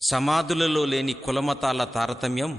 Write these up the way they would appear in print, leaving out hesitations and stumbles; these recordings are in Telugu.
సమాధులలో లేని కులమతాల తారతమ్యం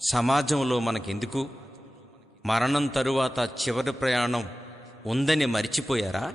సమాజంలో మనకెందుకు? మరణం తరువాత చివరి ప్రయాణం ఉందని మరిచిపోయారా?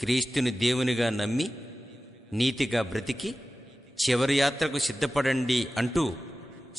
క్రీస్తుని దేవునిగా నమ్మి నీతిగా బ్రతికి చివరి యాత్రకు సిద్ధపడండి అంటూ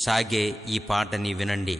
సాగే ఈ పాటని వినండి.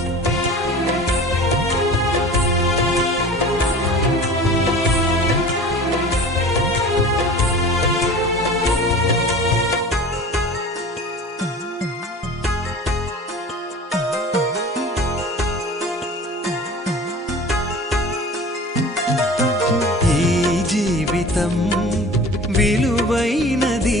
విలువైనది,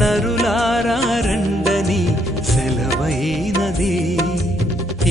నరులారా రండని సెలవైనది.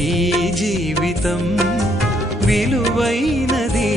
ఈ జీవితం విలువైనది,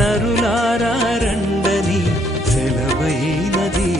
నరులారా రండని సెలవైనది.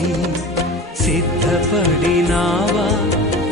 సిద్ధపడినావా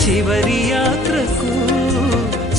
చివరి యాత్రకు?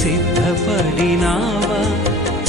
సిద్ధపడినావా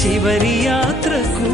చివరి యాత్రకు?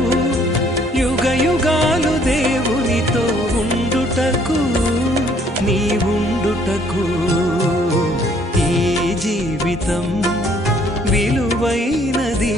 యుగ యుగాలు దేవునితో ఉండుటకు, నీవుండుటకు. ఈ జీవితం విలువైనది,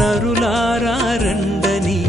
నరులారా రండని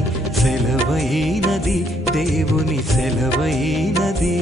సెలవైనది, దేవుని సెలవైనది.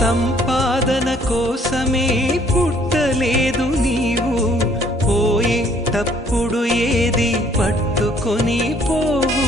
సంపాదన కోసమే పుట్టలేదు నీవు, పోయేటప్పుడు ఏది పట్టుకొని పోవు.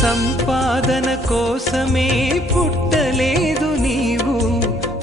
సంపాదన కోసమే పుట్టలేదు నీవు,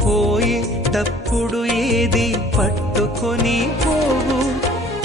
పోయేటప్పుడు ఏది పట్టుకొని పోవు.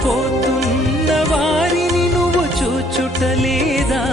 పోతున్న వారిని నువ్వు చూచుటలేదా?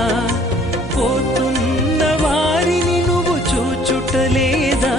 పోతున్న వారిని నువ్వు చూచుటలేదా?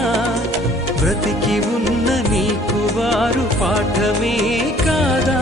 బ్రతికి ఉన్న నీకు వారు పాఠమే కాదా?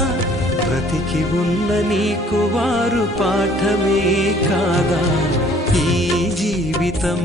బ్రతికి ఉన్న నీకు వారు పాఠమే కాదా? ఈ జీవితం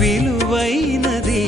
విలువైనది,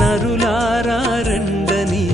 నరులారా రండని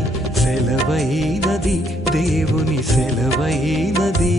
సెలవైనది, దేవుని సెలవైనది.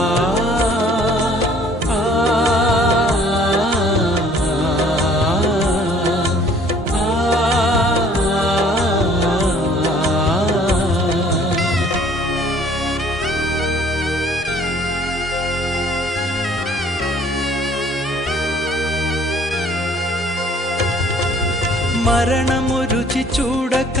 మరణము రుచి చూడక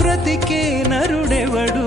బ్రతికే నరుడెవడు?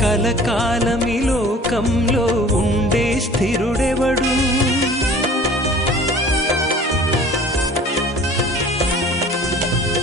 కలకాలమి లోకంలో ఉండే స్థిరుడెవడు?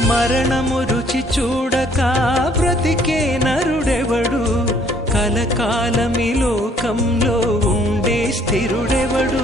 మరణము రుచి చూడక బ్రతికే నరుడెవడు? కలకాలమి లోకంలో ఉండే స్థిరుడెవడు?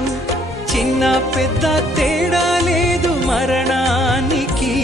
చిన్న పెద్ద తేడా లేదు మరణానికి,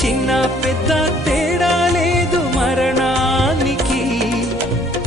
చిన్న పెద్ద తేడా లేదు మరణానికి.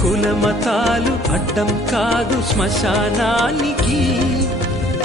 కులమతాలు అడ్డం కాదు శ్మశానానికి,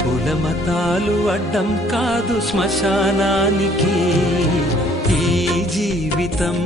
కులమతాలు అడ్డం కాదు శ్మశానానికి. ఈ జీవితం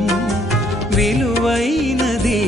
విలువైనది,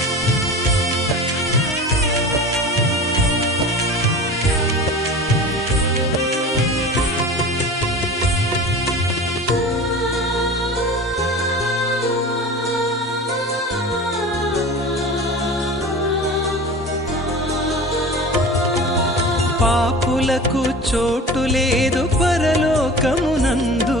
పాపులకు చోటు లేదు పరలోకమునందు,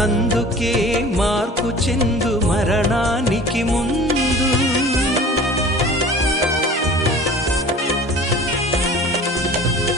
అందుకే మార్పు చెందు మరణానికి ముందు.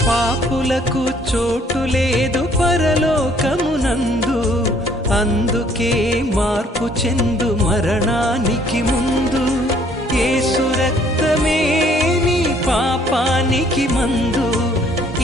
పాపులకు చోటు లేదు పరలోకమునందు, అందుకే మార్పు చెందు మరణానికి ముందు. యేసు రక్తమే నీ పాపానికి మందు,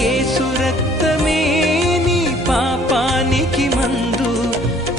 యేసు రక్తమే నీ పాపానికి మందు.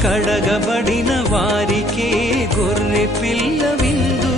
కడగబడిన వారికే గొర్రె పిల్ల విందు,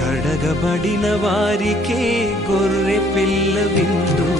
కడగబడిన వారికే గొర్రె పిల్ల విందు.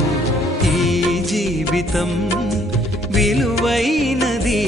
ఈ జీవితం విలువైనది,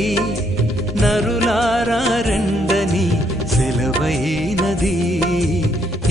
నరులారా రండని సెలవైనది.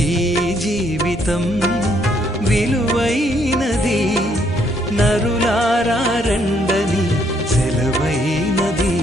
ఈ జీవితం విలువైనది, నరులారా రండని సెలవైనది.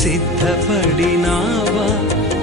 సిద్ధపడినావా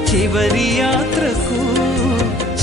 చివరి యాత్రకు,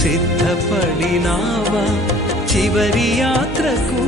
సిద్ధపడినావా చివరి యాత్రకు.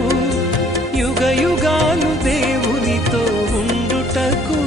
యుగ యుగాలు దేవునితో ఉండుటకు,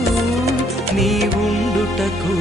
నీ ఉండుటకు.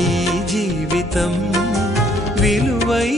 ఈ జీవితం విలువై